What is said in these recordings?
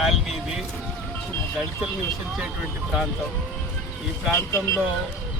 Colony ఇది దళితులు నివసించేటువంటి ప్రాంతం. ఈ ప్రాంతంలో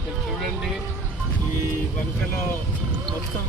మీరు చూడండి, ఈ వంకలో మొత్తం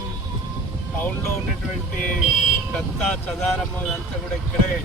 టౌన్లో ఉన్నటువంటి పెద్ద చదారము అదంతా కూడా ఇక్కడే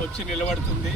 వచ్చి నిలబడుతుంది.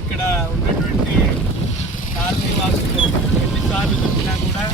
ఇక్కడ ఉన్నటువంటి కాలనీ వాసులు ఎన్నిసార్లు చెప్పినా కూడా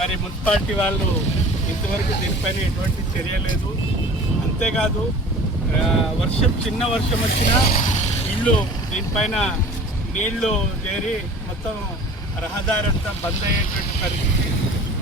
మరి మున్సిపాలిటీ వాళ్ళు ఇంతవరకు దీనిపైన ఎటువంటి చర్య లేదు. అంతేకాదు చిన్న వర్షం వచ్చినా ఇళ్ళు దీనిపైన నీళ్లు చేరి మొత్తం రహదారి అంతా బంద్ అయ్యేటువంటి పరిస్థితి.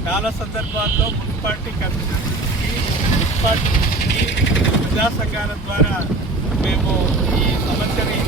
చాలా సందర్భాల్లో మున్సిపాలిటీ కమిషనర్కి, మున్సిపాలిటీ ప్రజా సంఘాల ద్వారా మేము ఈ సమస్యని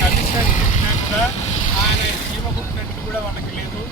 కమిషనర్ ఇచ్చినా కూడా ఆయన చీమ పుట్టినట్టు కూడా వాళ్ళకి లేదు.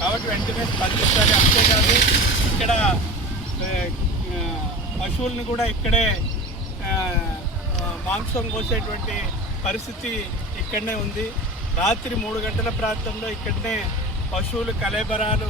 కాబట్టి వెంటనే స్పందించాలి. అంతేకాదు ఇక్కడ పశువుల్ని కూడా ఇక్కడే మాంసం కోసేటువంటి పరిస్థితి ఇక్కడనే ఉంది. రాత్రి 3 గంటల ప్రాంతంలో ఇక్కడనే పశువులు కలేబరాలు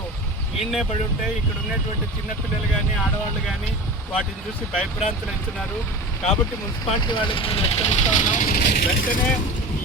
ఈడనే పడి ఉంటాయి. ఇక్కడ ఉన్నటువంటి చిన్నపిల్లలు కానీ ఆడవాళ్ళు కానీ వాటిని చూసి భయభ్రాంతులు అవుతున్నారు. కాబట్టి మున్సిపాలిటీ వాళ్ళకి మేము హెచ్చరిస్తా ఉన్నాం, వెంటనే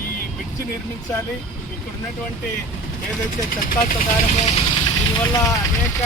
ఈ బ్రిడ్జి నిర్మించాలి. ఇక్కడ ఉన్నటువంటి ఏదైతే చెత్తా చెదారమో దీనివల్ల అనేక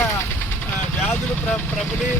వ్యాధులు ప్రబలి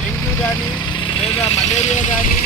డెంగ్యూ కానీ లేదా మలేరియా కానీ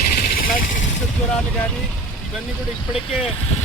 ఇలాంటి విషజ్వరాలు కానీ ఇవన్నీ కూడా ఇప్పటికే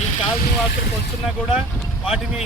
ఈ కాలనీ వాసులకు వస్తున్నా కూడా వాటిని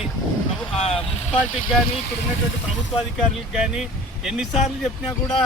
మున్సిపాలిటీకి కానీ ఇక్కడ ఉన్నటువంటి ప్రభుత్వాధికారులకు కానీ ఎన్నిసార్లు చెప్పినా కూడా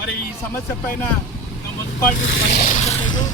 మరి ఈ సమస్య పైన మున్సిపాలిటీ స్పందించలేదు.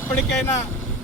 ఇప్పటికైనా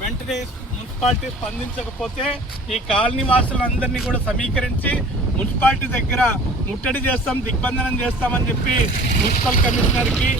వెంటనే మున్సిపాలిటీ స్పందించకపోతే ఈ కాలనీ వాసులందరినీ కూడా సమీకరించి మున్సిపాలిటీ దగ్గర ముట్టడి చేస్తాం, దిగ్బంధనం చేస్తామని చెప్పి మున్సిపల్ కమిషనర్కి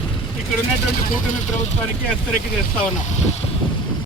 ఇక్కడ ఉన్నటువంటి కూటమి ప్రభుత్వానికి హెచ్చరిక చేస్తా ఉన్నాం.